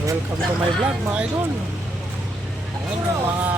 Welcome to my vlog mga idol. Ayan yung mga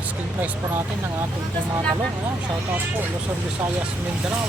asking price po natin ng ating pong mga talong. Shout out po Luzon, Visayas, Mindanao.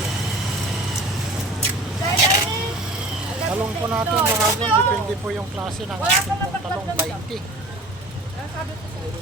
Talong po natin mga idol, depende po yung klase ng ating pong talong. 20. Meron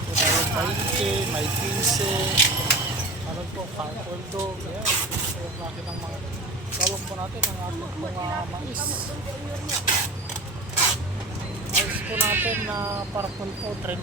po tayo 20, may 15. Meron po pangkoldo. Ayan, ito yung klase ng mga talong po natin ng ating pong mais. Mais po natin na purple po 30.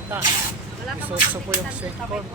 Isotso po yung sweet corn.